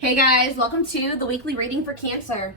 Hey guys, welcome to the weekly reading for Cancer.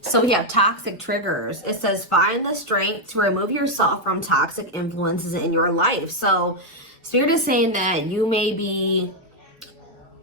So we have toxic triggers. It says find the strength to remove yourself from toxic influences in your life. So Spirit is saying that you maybe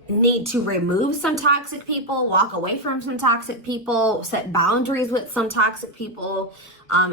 need to remove some toxic people, walk away from some toxic people, set boundaries with some toxic people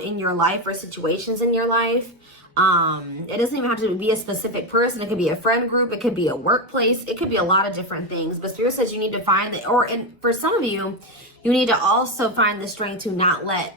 in your life or situations in your life. It doesn't even have to be a specific person. It could be a friend group. It could be a workplace. It could be a lot of different things. But Spirit says you need to find the, and for some of you, you need to also find the strength to not let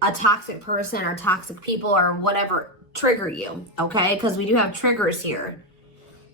a toxic person or toxic people or whatever trigger you. Okay, because we do have triggers here.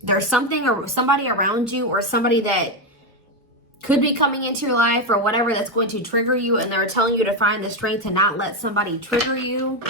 There's something or somebody around you or somebody that could be coming into your life or whatever that's going to trigger you, and they're telling you to find the strength to not let somebody trigger you.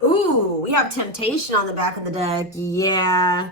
Ooh, we have temptation on the back of the deck. Yeah.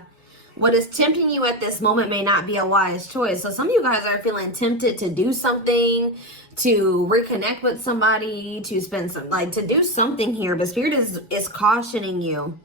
What is tempting you at this moment may not be a wise choice. So some of you guys are feeling tempted to do something, to reconnect with somebody, to spend some, to do something here. But Spirit is cautioning you.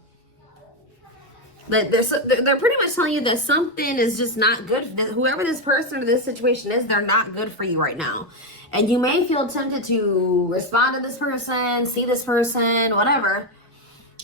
They're pretty much telling you that something is just not good. Whoever this person or this situation is, they're not good for you right now. And you may feel tempted to respond to this person, see this person, whatever.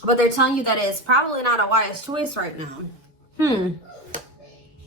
But they're telling you that it's probably not a wise choice right now.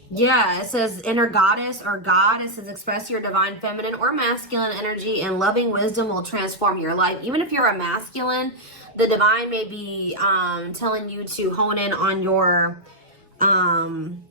Yeah, it says inner goddess or God. It says express your divine feminine or masculine energy, and loving wisdom will transform your life. Even if you're a masculine, the divine may be telling you to hone in on your,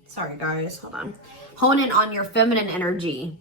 sorry guys, hold on. Hone in on your feminine energy.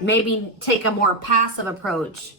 Maybe take a more passive approach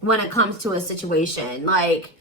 when it comes to a situation. Like,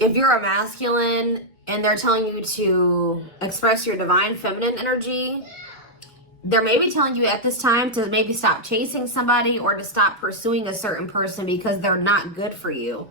if you're a masculine and they're telling you to express your divine feminine energy, they're maybe telling you at this time to maybe stop chasing somebody or to stop pursuing a certain person because they're not good for you.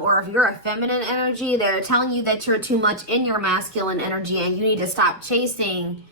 Or if you're a feminine energy, they're telling you that you're too much in your masculine energy and you need to stop chasing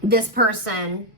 this person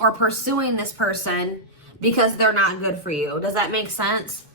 or pursuing this person because they're not good for you. Does that make sense?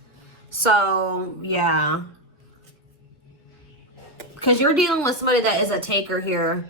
So, yeah. Because you're dealing with somebody that is a taker here.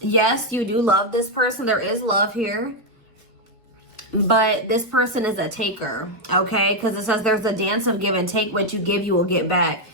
Yes, you do love this person. There is love here. But this person is a taker, okay? Because it says there's a dance of give and take. What you give, you will get back.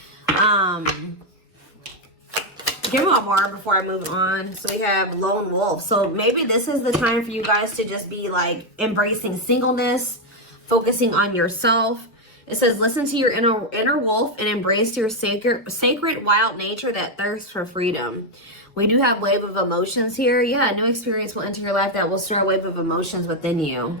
Give me one more before I move on. So we have lone wolf. So maybe this is the time for you guys to just be like embracing singleness, focusing on yourself. It says listen to your inner wolf and embrace your sacred wild nature that thirsts for freedom. We do have wave of emotions here. Yeah, a new experience will enter your life that will stir a wave of emotions within you.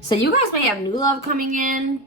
So you guys may have new love coming in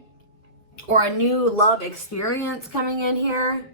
or a new love experience coming in here.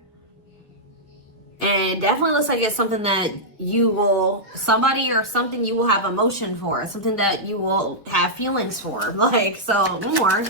And it definitely looks like it's something that you will, somebody or something you will have emotion for. Something that you will have feelings for. Like, so more.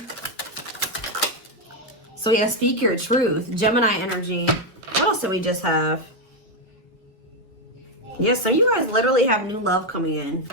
So yeah, speak your truth. Gemini energy. What else do we just have? Yes, so you guys literally have new love coming in.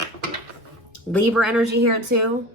Libra energy here too.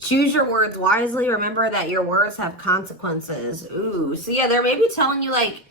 Choose your words wisely. Remember that your words have consequences. Ooh, so yeah, they're maybe telling you like,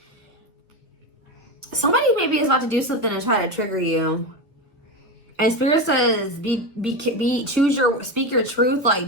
somebody maybe is about to do something and try to trigger you. And Spirit says, speak your truth. Like,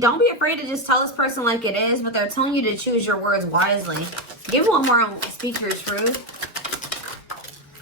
don't be afraid to just tell this person like it is, but they're telling you to choose your words wisely. Give one more on speak your truth.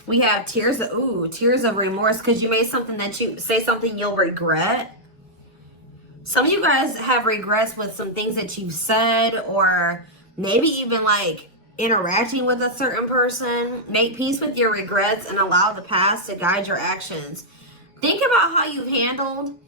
We have tears of remorse, because you made something that you say something you'll regret. Some of you guys have regrets with some things that you've said, or maybe even like interacting with a certain person. Make peace with your regrets and allow the past to guide your actions. Think about how you've handled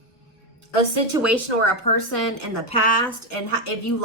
a situation or a person in the past, and how, if you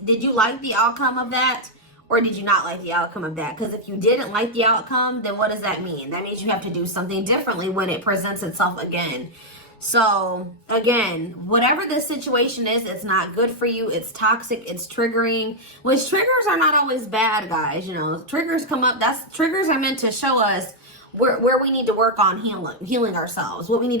did you like the outcome of that, or did you not like the outcome of that? Because if you didn't like the outcome, then what does that mean? That means you have to do something differently when it presents itself again. So again, whatever this situation is, it's not good for you. It's toxic. It's triggering, which triggers are not always bad, guys. You know, triggers come up. Triggers are meant to show us where we need to work on healing ourselves, what we need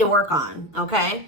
to work on. Okay.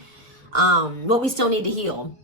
What we still need to heal.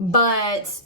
But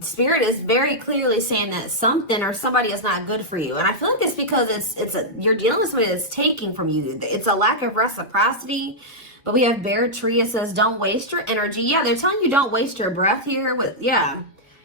Spirit is very clearly saying that something or somebody is not good for you. And I feel like it's because you're dealing with somebody that's taking from you. It's a lack of reciprocity. But we have Bear Tree. It says, don't waste your energy. Yeah, they're telling you don't waste your breath here.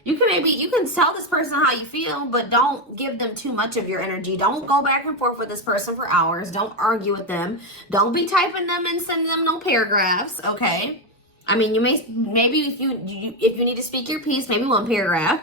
You can tell this person how you feel, but don't give them too much of your energy. Don't go back and forth with this person for hours. Don't argue with them. Don't be typing them and sending them no paragraphs, okay? I mean, maybe if you need to speak your piece, maybe one paragraph.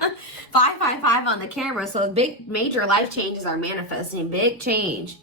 555 on the camera. So big, major life changes are manifesting. Big change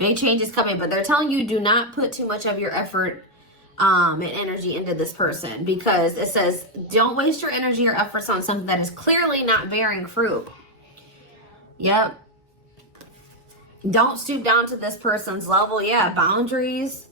is coming. But they're telling you do not put too much of your effort and energy into this person, because it says don't waste your energy or efforts on something that is clearly not bearing fruit. Yep. Don't stoop down to this person's level. Yeah, boundaries.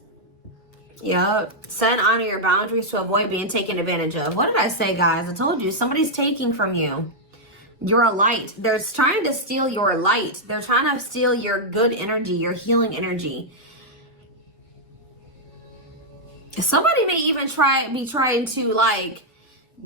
Yep. Set and honor your boundaries to avoid being taken advantage of. What did I say, guys? I told you somebody's taking from you. You're a light. They're trying to steal your light. They're trying to steal your good energy, your healing energy. Somebody may even be trying to like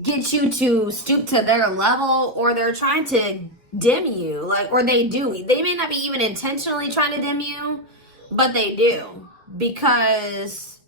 get you to stoop to their level, or they're trying to dim you, like, or they do. They may not be even intentionally trying to dim you, but they do, because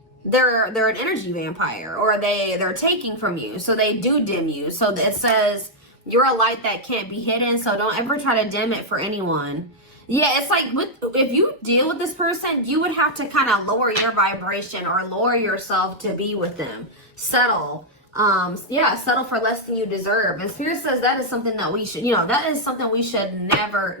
they're an energy vampire, or they're taking from you, so they do dim you. So it says you're a light that can't be hidden, so don't ever try to dim it for anyone. Yeah, it's like if you deal with this person, you would have to kind of lower your vibration or lower yourself to be with them. Settle. Settle for less than you deserve. And Spirit says that is something that we should, that is something we should never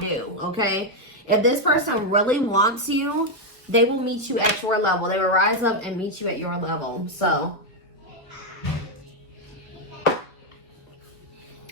do, okay? If this person really wants you, they will meet you at your level. They will rise up and meet you at your level. So,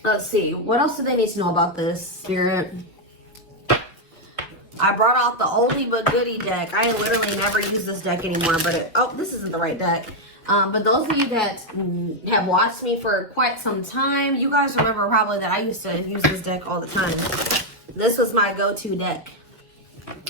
let's see. What else do they need to know about this, Spirit? I brought out the oldie but goodie deck. I literally never use this deck anymore, but this isn't the right deck. But those of you that have watched me for quite some time, you guys remember probably that I used to use this deck all the time. This was my go-to deck.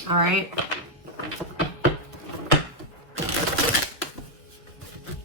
All right.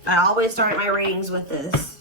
I always start my readings with this.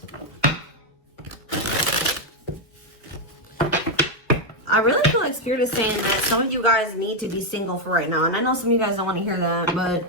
I really feel like Spirit is saying that some of you guys need to be single for right now. And I know some of you guys don't want to hear that, but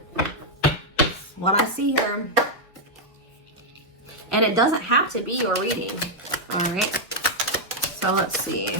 what I see here. And it doesn't have to be your reading. All right. So let's see.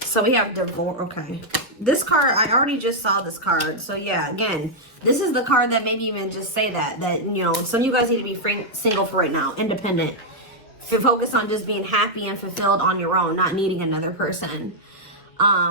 So we have divorce. Okay. This card, I already just saw this card. So yeah, again, this is the card that maybe even just say that some of you guys need to be single for right now, independent. Focus on just being happy and fulfilled on your own, not needing another person.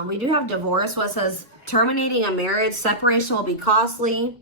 We do have divorce. What says terminating a marriage, separation will be costly.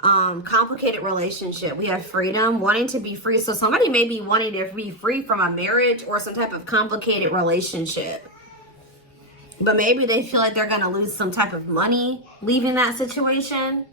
Complicated relationship. We have freedom, wanting to be free. So somebody may be wanting to be free from a marriage or some type of complicated relationship. But maybe they feel like they're going to lose some type of money leaving that situation.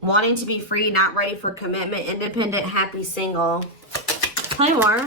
Wanting to be free, not ready for commitment, independent, happy, single. Play more.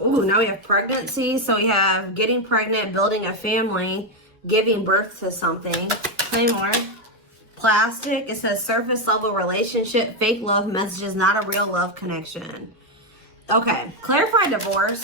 Ooh, now we have pregnancy. So we have getting pregnant, building a family, giving birth to something. Play more. Plastic. It says surface level relationship, fake love messages, not a real love connection. Okay. Clarify divorce.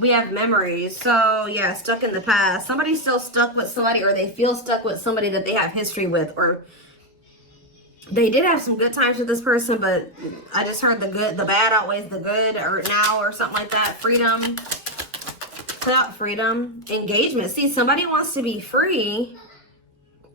We have memories. So yeah, stuck in the past. Somebody's still stuck with somebody, or they feel stuck with somebody that they have history with, or they did have some good times with this person, but I just heard the bad outweighs the good, or now, or something like that. Freedom. Freedom. Engagement. See, somebody wants to be free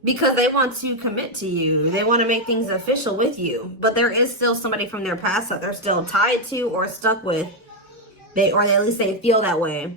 because they want to commit to you. They want to make things official with you. But there is still somebody from their past that they're still tied to or stuck with. Or at least they feel that way.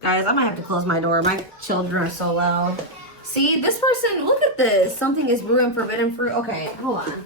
Guys, I might have to close my door. My children are so loud. See, this person, look at this. Something is brewing forbidden fruit. Okay, hold on.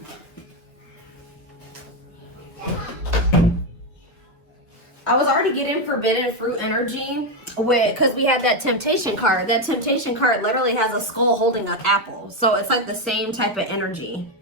I was already getting forbidden fruit energy because we had that temptation card. That temptation card literally has a skull holding an apple. So it's like the same type of energy.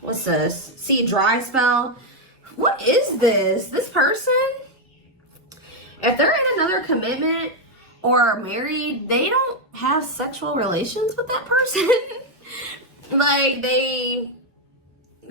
What's this? See, dry spell. What is this? This person, if they're in another commitment or married, they don't have sexual relations with that person. Like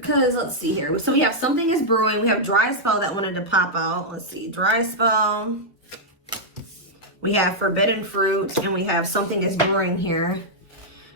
because let's see here. So we have something is brewing. We have dry spell that wanted to pop out. Let's see, dry spell. We have forbidden fruit, and we have something is brewing here.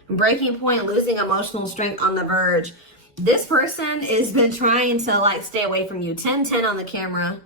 Breaking point, losing emotional strength, on the verge. This person has been trying to like stay away from you. 10-10 on the camera.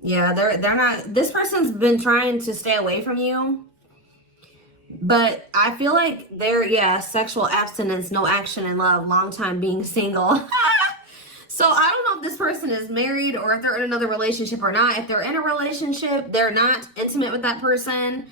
Yeah, they're not. This person's been trying to stay away from you. But I feel like they're, yeah, sexual abstinence, no action in love, long time being single. So I don't know if this person is married or if they're in another relationship or not. If they're in a relationship, they're not intimate with that person.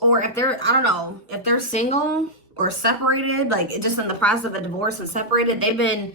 Or if they're, I don't know, if they're single or separated, like just in the process of a divorce and separated, they've been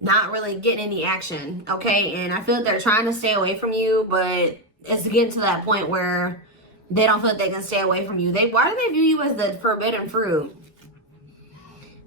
not really getting any action, okay? And I feel like they're trying to stay away from you, but it's getting to that point where they don't feel like they can stay away from you. Why do they view you as the forbidden fruit?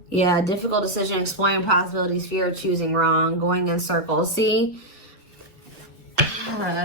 Yeah, difficult decision, exploring possibilities, fear of choosing wrong, going in circles. See,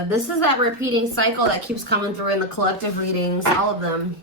this is that repeating cycle that keeps coming through in the collective readings, all of them.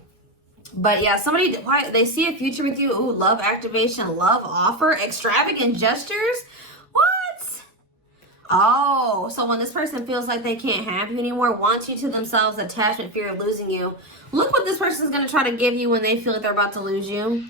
But yeah, somebody, why they see a future with you. Ooh, love activation, love offer, extravagant gestures. What? Oh, so when this person feels like they can't have you anymore, wants you to themselves, attachment, fear of losing you. Look what this person's going to try to give you when they feel like they're about to lose you.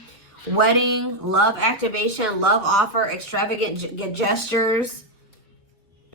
Wedding, love activation, love offer, extravagant gestures.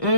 All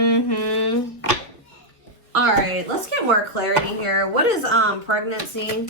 right, let's get more clarity here. What is pregnancy?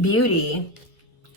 Beauty.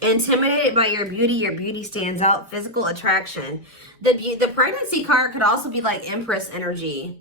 Intimidated by your beauty stands out. Physical attraction. The pregnancy card could also be like Empress energy.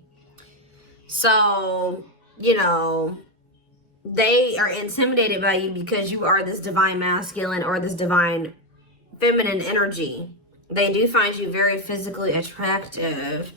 So, you know, they are intimidated by you because you are this divine masculine or this divine feminine energy. They do find you very physically attractive.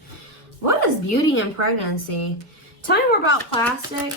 What is beauty and pregnancy? Tell me more about plastic.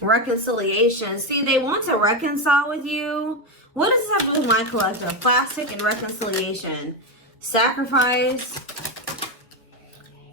Reconciliation. See, they want to reconcile with you. What does this have to do with my collective? Plastic and reconciliation. Sacrifice.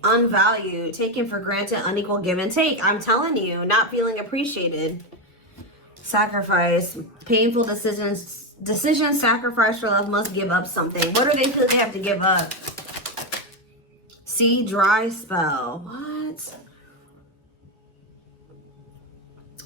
Unvalued. Taken for granted. Unequal give and take. I'm telling you, not feeling appreciated. Sacrifice. Painful decisions. Sacrifice for love. Must give up something. What do they feel they have to give up? See, dry spell. What?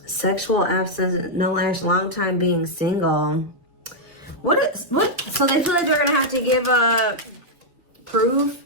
Sexual absence, no lash, long time being single. What? So they feel like they're gonna have to give proof.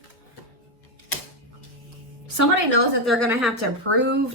Somebody knows that they're gonna have to prove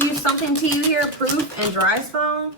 you something to you here. Proof and dry spell.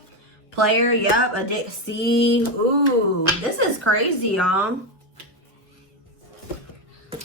Player, yep. See, ooh, this is crazy, y'all.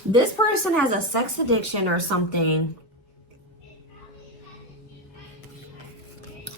This person has a sex addiction or something.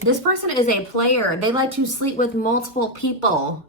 This person is a player. They like to sleep with multiple people.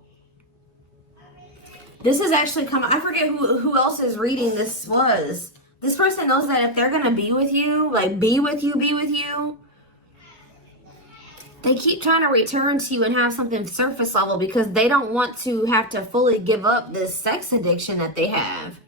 This is actually coming. I forget who else's reading this was. This person knows that if they're going to be with you, like be with you, they keep trying to return to you and have something surface level because they don't want to have to fully give up this sex addiction that they have.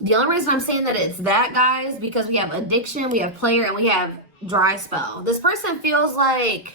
The only reason I'm saying that it's that, guys, because we have addiction, we have player, and we have dry spell. This person feels like,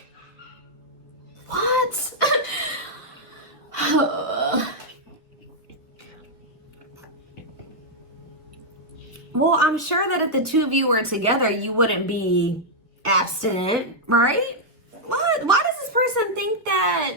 what? Well, I'm sure that if the two of you were together, you wouldn't be abstinent, right? What? Why does this person think that?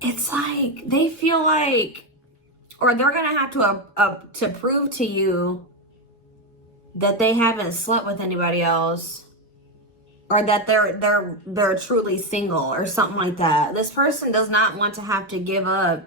It's like they feel like, or they're gonna have to prove to you that they haven't slept with anybody else, or that they're truly single or something like that. This person does not want to have to give up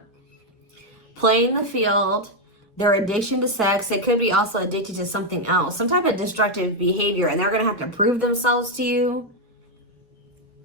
playing the field, their addiction to sex. They could be also addicted to something else, some type of destructive behavior, and they're going to have to prove themselves to you.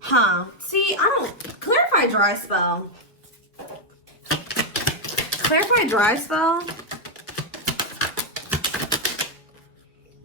Huh. See, I don't... Clarify dry spell. Clarify dry spell.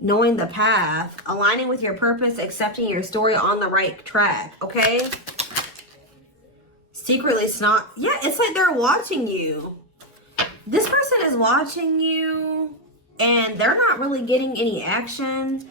Knowing the path, aligning with your purpose, accepting your story, on the right track, okay? Secretly snot. Yeah, it's like they're watching you. This person is watching you, and they're not really getting any action.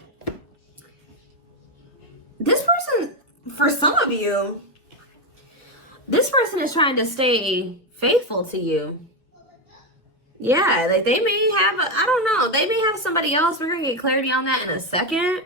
This person, for some of you, this person is trying to stay faithful to you. Yeah, like they may have, I don't know, they may have somebody else. We're going to get clarity on that in a second.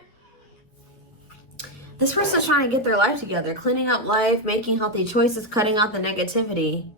This person's trying to get their life together, cleaning up life, making healthy choices, cutting out the negativity.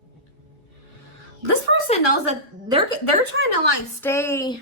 This person knows that they're trying to like stay,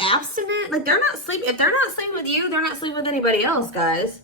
abstinent. Like they're not sleeping. If they're not sleeping with you, they're not sleeping with anybody else, guys.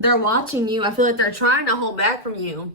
They're watching you. I feel like they're trying to hold back from you.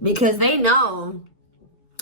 Because they know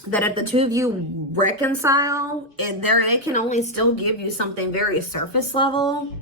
that if the two of you reconcile, and they can only still give you something very surface level,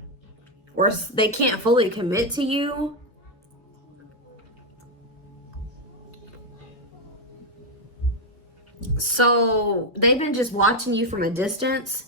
or they can't fully commit to you. So they've been just watching you from a distance.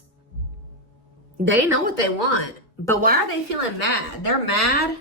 They know what they want, but why are they feeling mad? They're mad.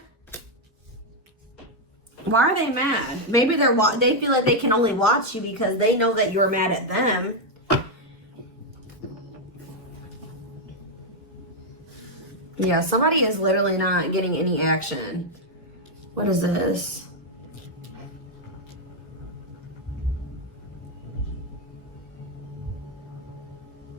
Why are they mad? Maybe they feel like they can only watch you because they know that you're mad at them. Yeah, somebody is literally not getting any action. What is this?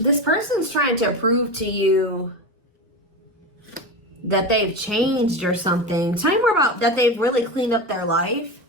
This person's trying to prove to you that they've changed or something. Tell me more about that. They've really cleaned up their life.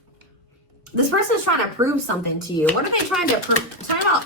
This person's trying to prove something to you. What are they trying to prove? Tell me about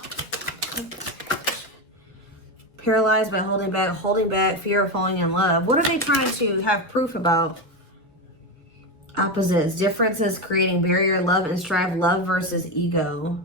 paralyzed by holding back, fear of falling in love. What are they trying to have proof about? Opposites, differences, creating barrier, love and strive, love versus ego.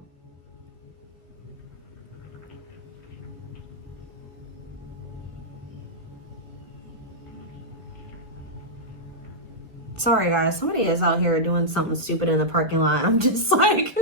Sorry, guys. Somebody is out here doing something stupid in the parking lot. I'm just like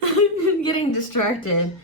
getting distracted.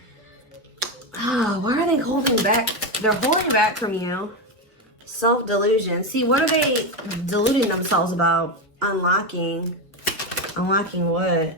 Oh, why are they holding back? They're holding back from you. Self-delusion. See, what are they deluding themselves about? Unlocking. Unlocking what?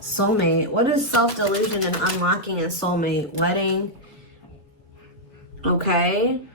Soulmate. What is self-delusion and unlocking and soulmate? Wedding. Okay.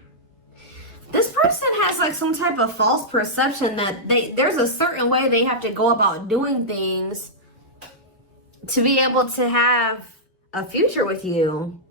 This person has like some type of false perception that there's a certain way they have to go about doing things to be able to have a future with you.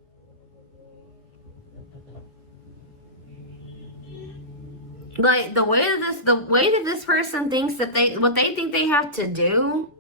Like the way that this person thinks that what they think they have to do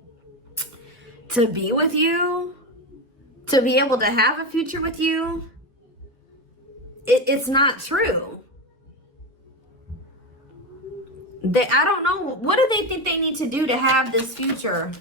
to be with you, to be able to have a future with you, it's not true. I don't know. What do they think they need to do to have this future?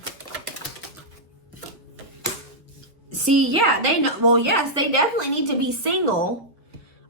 See, yeah, they know. Well, yes, they definitely need to be single,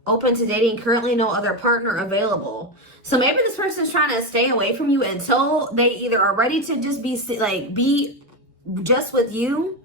open to dating, currently no other partner available. So maybe this person's trying to stay away from you until they either are ready to just be just with you.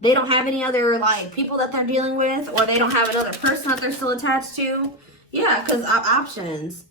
They don't have any other like people that they're dealing with, or they don't have another person that they're still attached to. Yeah, because options.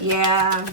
Yeah.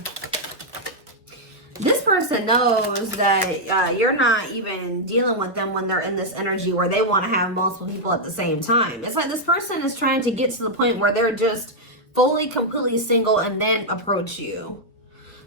This person knows that you're not even dealing with them when they're in this energy where they want to have multiple people at the same time. It's like this person is trying to get to the point where they're just fully, completely single and then approach you.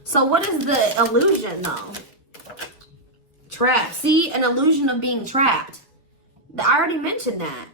So what is the illusion though? Trapped. See, an illusion of being trapped. I already mentioned that.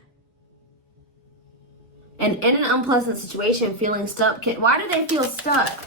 And in an unpleasant situation, feeling stuck. Why do they feel stuck?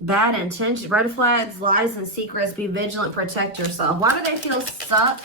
Bad intention, red flags, lies and secrets, be vigilant, protect yourself. Why do they feel stuck?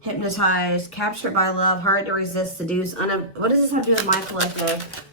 Hypnotized, captured by love, hard to resist, seduce. What does this have to do with my collective?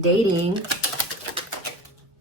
Dating.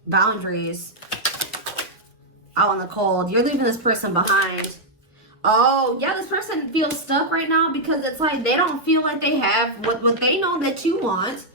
Boundaries. Out in the cold. You're leaving this person behind. Oh, yeah, this person feels stuck right now because it's like they don't feel like they have what they know that you want.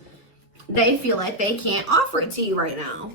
They feel like they can't offer it to you right now.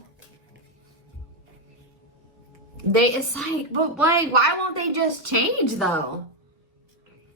It's like, but like, why won't they just change though?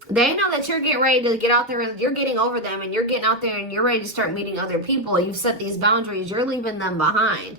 They know that you're getting ready to get out there and you're getting over them and you're getting out there and you're ready to start meeting other people. You've set these boundaries. You're leaving them behind.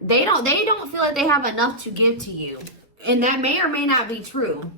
They don't feel like they have enough to give to you. And that may or may not be true.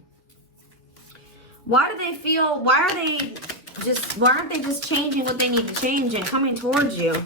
Why do they feel, why aren't they just changing what they need to change and coming towards you?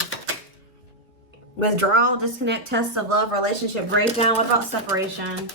Withdrawal, disconnect, test of love, relationship breakdown. What about separation?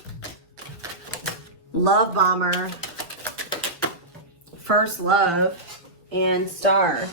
Love bomber, first love, and star.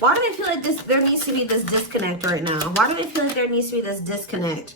Why do they feel like there needs to be this disconnect right now? Why do they feel like there needs to be this disconnect?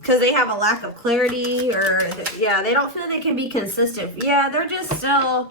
Because they have a lack of clarity, or yeah, they don't feel they can be consistent. Yeah, they're just still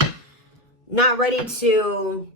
not ready to,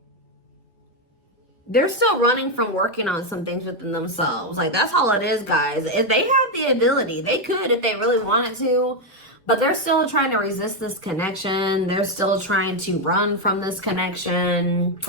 they're still running from working on some things within themselves. Like, that's all it is, guys. If they have the ability, they could if they really wanted to, but they're still trying to resist this connection. They're still trying to run from this connection.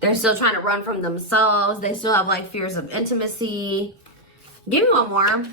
They're still trying to run from themselves. They still have like fears of intimacy. Give me one more.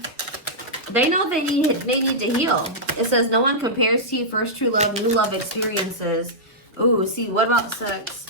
They know they need to heal. It says no one compares to you. First true love, new love experiences. Ooh, see, what about sex?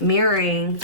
Mirroring.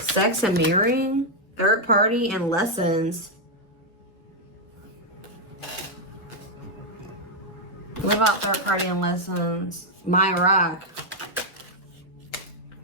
Sex and mirroring. Third party and lessons. What about third party and lessons? My rock.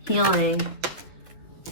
Healing.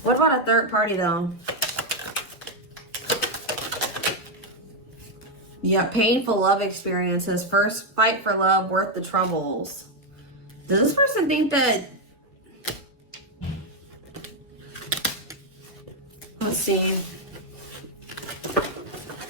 What about a third party though? Yeah, painful love experiences. First fight for love, worth the troubles. Does this person think that... Let's see.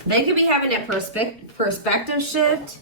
They could be having a perspective shift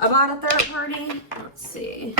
about a third party. Let's see.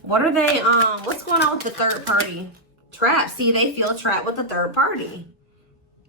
What are they, what's going on with the third party? Trapped. See, they feel trapped with the third party.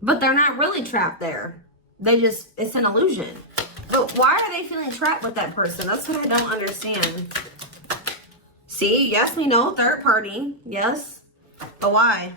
But they're not really trapped there. They just, it's an illusion. But why are they feeling trapped with that person? That's what I don't understand. See, yes, we know, third party. Yes. But why?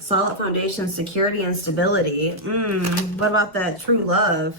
Solid foundation, security, and stability. What about that true love?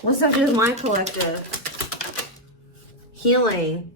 What's up with my collective? Healing.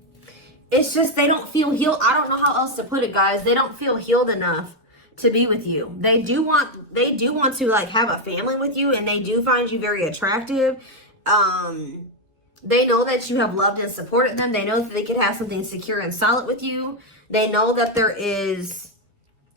It's just they don't feel healed. I don't know how else to put it, guys. They don't feel healed enough to be with you. They do want to like have a family with you, and they do find you very attractive. They know that you have loved and supported them. They know that they could have something secure and solid with you. They know that there is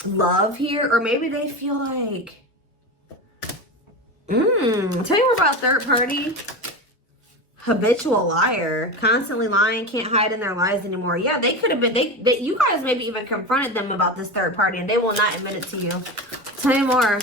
love here, or maybe they feel like tell you more about third party. Habitual liar, constantly lying, can't hide in their lies anymore. Yeah, they could have been, you guys maybe even confronted them about this third party, and they will not admit it to you. Tell you more.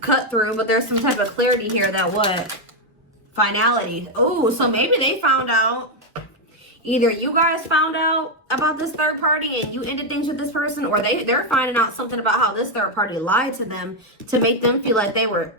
Cut through, but there's some type of clarity here that what? Finality. Oh, so maybe they found out. Either you guys found out about this third party and you ended things with this person, or they're finding out something about how this third party lied to them to make them feel like they were,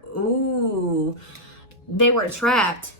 they were trapped,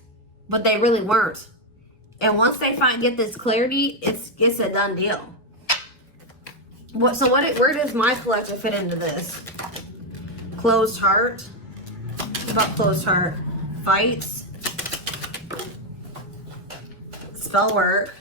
but they really weren't. And once they get this clarity, it's a done deal. Where does my collective fit into this? Closed heart. What about closed heart? Fights. Spell work.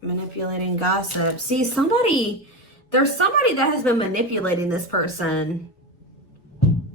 Manipulating, gossip. See, there's somebody that has been manipulating this person.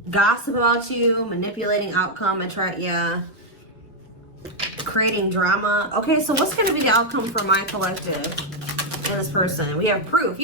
Gossip about you, manipulating outcome, creating drama. Okay, so what's going to be the outcome for my collective and this person? We have proof,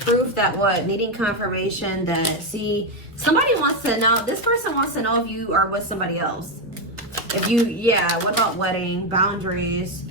proof that what? Needing confirmation that, see, somebody wants to know, this person wants to know if you are with somebody else. If you, what about wedding, boundaries,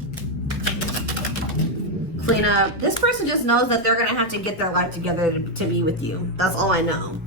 clean up. This person just knows that they're going to have to get their life together to be with you. That's all I know.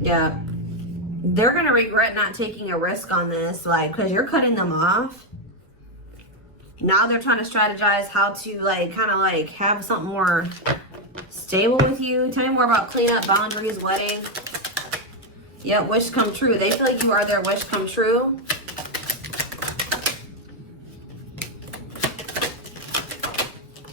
Yeah, they're going to regret not taking a risk on this, like, because you're cutting them off. Now they're trying to strategize how to, like, kind of, like, have something more stable with you. Tell me more about cleanup, boundaries, wedding. Yeah, wish come true. They feel like you are their wish come true.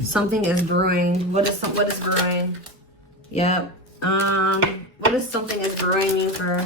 Something is brewing. What is brewing? Yep. What does something is brewing mean for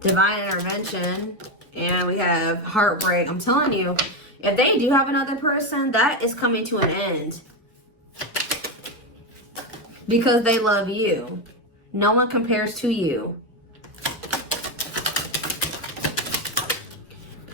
divine intervention? And we have heartbreak. I'm telling you, if they do have another person, that is coming to an end. Because they love you. No one compares to you.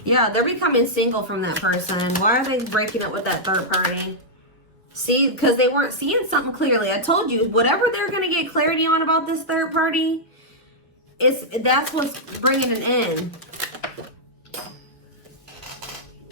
Yeah, they're becoming single from that person. Why are they breaking up with that third party? See, because they weren't seeing something clearly. I told you, whatever they're going to get clarity on about this third party, that's what's bringing an end.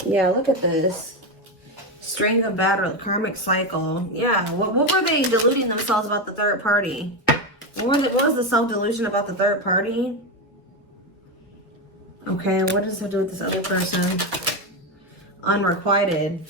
Yeah, look at this. String of battle, karmic cycle. Yeah, what were they deluding themselves about the third party? What was the self-delusion about the third party? Okay, what does it do with this other person? Unrequited.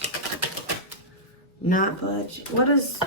Not budge. What is...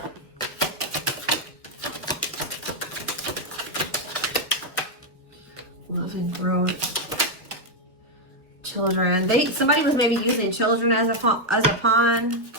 Love and growth. Children. Somebody was maybe using children as a pawn.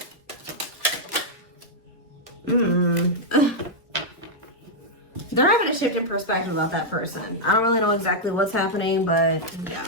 They're having a shift in perspective about that person. I don't really know exactly what's happening, but yeah.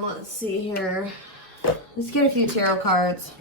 Let's see here. Let's get a few tarot cards.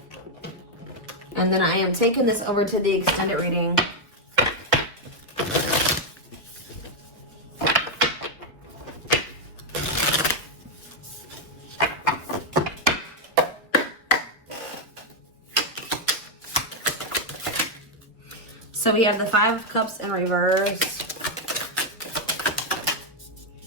And then I am taking this over to the extended reading. So we have the Five of Cups in reverse,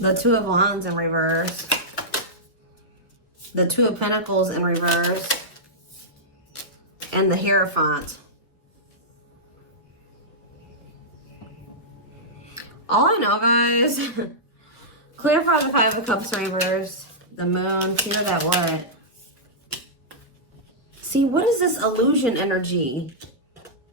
the Two of Wands in reverse, the Two of Pentacles in reverse, and the Hierophant. All I know, guys, clarify the Five of Cups in reverse, the Moon, clear that what? See, what is this illusion energy?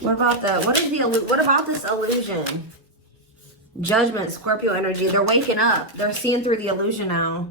What about that? What about this illusion? Judgment, Scorpio energy. They're waking up. They're seeing through the illusion now.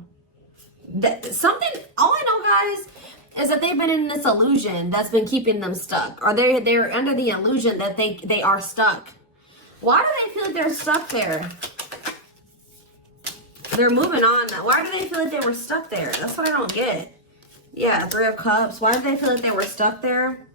All I know, guys, is that they've been in this illusion that's been keeping them stuck. Or they're under the illusion that they are stuck. Why do they feel like they're stuck there? They're moving on now. Why do they feel like they were stuck there? That's what I don't get. Yeah, Three of Cups. Why do they feel like they were stuck there?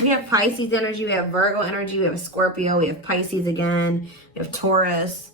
We have Pisces energy, we have Virgo energy, we have Scorpio, we have Pisces again, we have Taurus.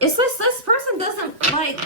It's just this person doesn't like...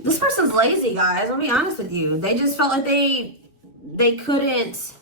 This person's lazy, guys. I'll be honest with you. They just felt like they couldn't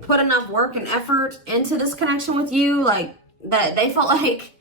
put enough work and effort into this connection with you. Like, that they felt like...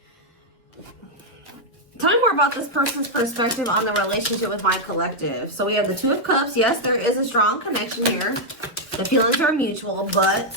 Tell me more about this person's perspective on the relationship with my collective. So we have the Two of Cups. Yes, there is a strong connection here. The feelings are mutual, but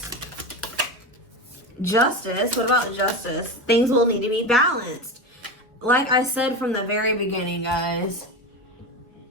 Justice. What about Justice? Things will need to be balanced. Like I said from the very beginning, guys,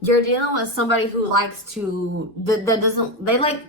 you're dealing with somebody who likes to, they like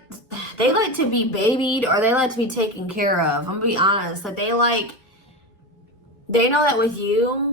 to be babied, or they like to be taken care of. I'm gonna be honest, that they know that with you,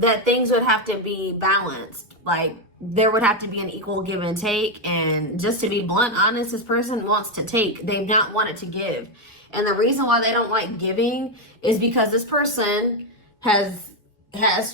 that things would have to be balanced. Like, there would have to be an equal give and take. And just to be blunt, honest, this person wants to take. They've not wanted to give. And the reason why they don't like giving is because this person has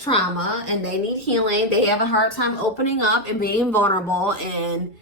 trauma and they need healing. They have a hard time opening up and being vulnerable and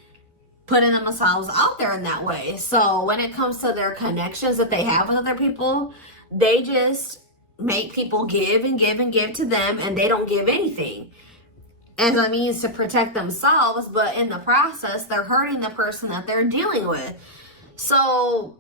putting themselves out there in that way. So when it comes to their connections that they have with other people, they just make people give and give and give to them, and they don't give anything as a means to protect themselves, but in the process they're hurting the person that they're dealing with. So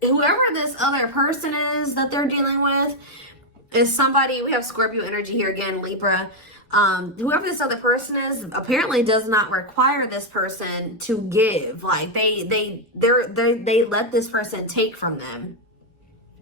whoever this other person is that they're dealing with is somebody, we have Scorpio energy here again, Libra. Whoever this other person is apparently does not require this person to give. Like, they let this person take from them.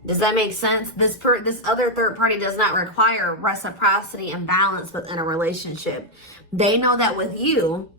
Does that make sense? This other third party does not require reciprocity and balance within a relationship. They know that with you,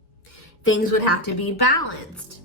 things would have to be balanced.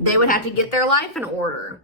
They would have to get their life in order.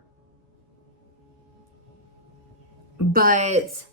But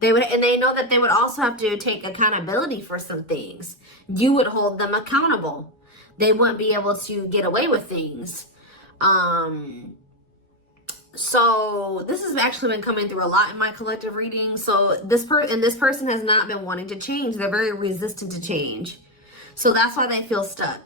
they would, and they know that they would also have to take accountability for some things. You would hold them accountable. They wouldn't be able to get away with things. So this has actually been coming through a lot in my collective reading. So this person has not been wanting to change. They're very resistant to change. So that's why they feel stuck.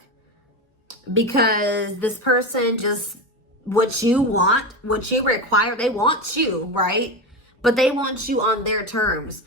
Because this person just, what you want, what you require, they want you, right? But they want you on their terms.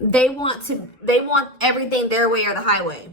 They want everything their way or the highway.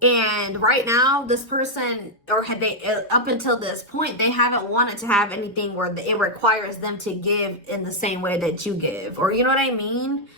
And right now, this person, or had they, up until this point, they haven't wanted to have anything where it requires them to give in the same way that you give. Or you know what I mean?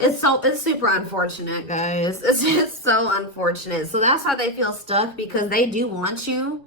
It's super unfortunate, guys. It's just so unfortunate. So that's why they feel stuck, because they do want you,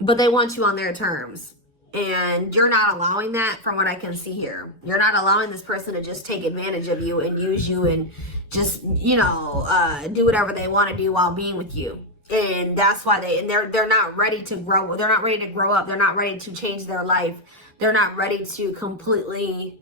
but they want you on their terms. And you're not allowing that, from what I can see here. You're not allowing this person to just take advantage of you and use you and just, you know, do whatever they want to do while being with you. And that's why they're not ready to grow. They're not ready to grow up. They're not ready to change their life. They're not ready to completely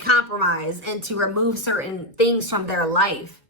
compromise and to remove certain things from their life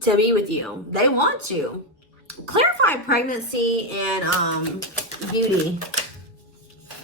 to be with you. They want you. Clarify pregnancy and beauty.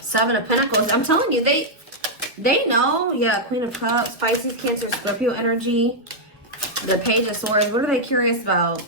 7 of Pentacles. I'm telling you, they know. Yeah, Queen of Cups, Pisces, Cancer, Scorpio energy. The Page of Swords. What are they curious about?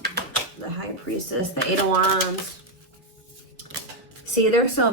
The High Priestess, the 8 of Wands. See, they're so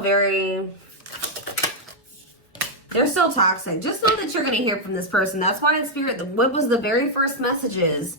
toxic. Just know that you're going to hear from this person. That's why in Spirit, what was the very first messages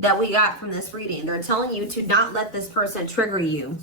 that we got from this reading? They're telling you to not let this person trigger you.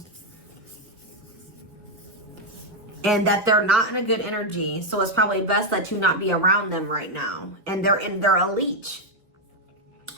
And that they're not in a good energy. So it's probably best that you not be around them right now. And they're a leech.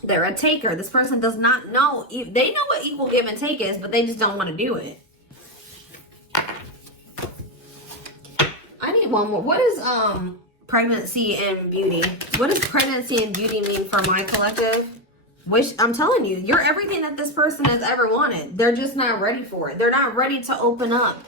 They're a taker. This person does not know. They know what equal give and take is, but they just don't want to do it. I need one more. What is pregnancy and beauty? What does pregnancy and beauty mean for my collective? I'm telling you, you're everything that this person has ever wanted. They're just not ready for it. They're not ready to open up.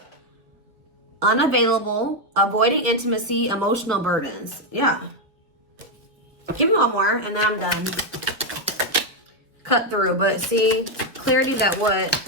Unavailable, avoiding intimacy, emotional burdens. Yeah. Give me one more and then I'm done. Cut through, but see, clarity that what?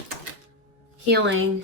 Healing.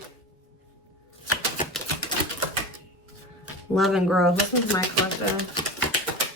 Love and growth. Listen to my collective.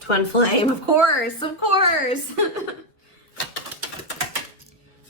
Twin flame, of course, of course.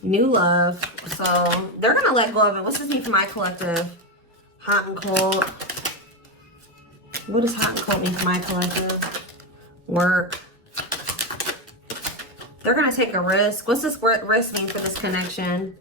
New love. So they're gonna let go of it. What's this mean for my collective? Hot and cold. What does hot and cold mean for my collective? Work. They're gonna take a risk. What's this risk mean for this connection?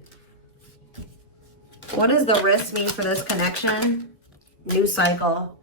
What does the risk mean for this connection? New cycle.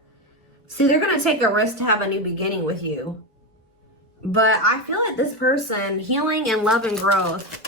See, they're gonna take a risk to have a new beginning with you. But I feel like this person, healing and love and growth,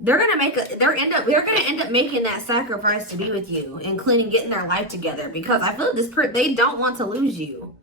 they're gonna end up making that sacrifice to be with you, including getting their life together, because I feel like they don't want to lose you.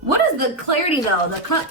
What is the clarity though? The cut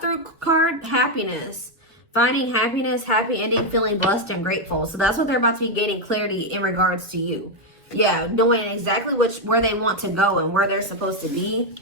through card, happiness. Finding happiness, happy ending, feeling blessed and grateful. So that's what they're about to be gaining clarity in regards to you. Yeah, knowing exactly where they want to go and where they're supposed to be.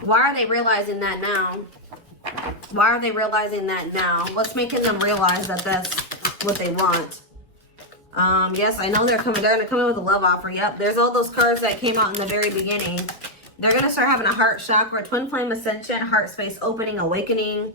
Why are they realizing that now? Why are they realizing that now? What's making them realize that that's what they want? Yes, I know they're gonna come in with a love offer. Yep, there's all those cards that came out in the very beginning. They're gonna start having a heart chakra, twin flame ascension, heart space opening, awakening,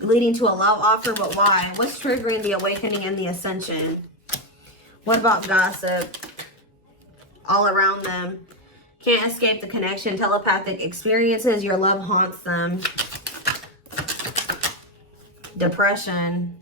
leading to a love offer. But why? What's triggering the awakening and the ascension? What about gossip? All around them. Can't escape the connection. Telepathic experiences. Your love haunts them. Depression.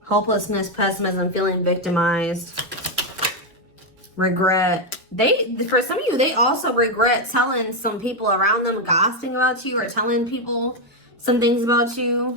Hopelessness, pessimism, feeling victimized. Regret. For some of you, they also regret telling some people around them, gossiping about you, or telling people some things about you.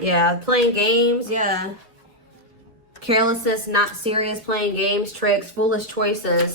Yeah, playing games. Yeah. Carelessness, not serious, playing games, tricks, foolish choices.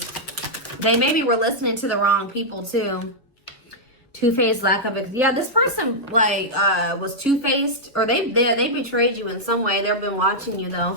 They maybe were listening to the wrong people too. Two-faced, lack of yeah, this person like was two-faced, or they betrayed you in some way. They've been watching you though.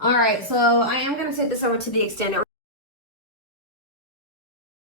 All right, so I am gonna take this over to the extended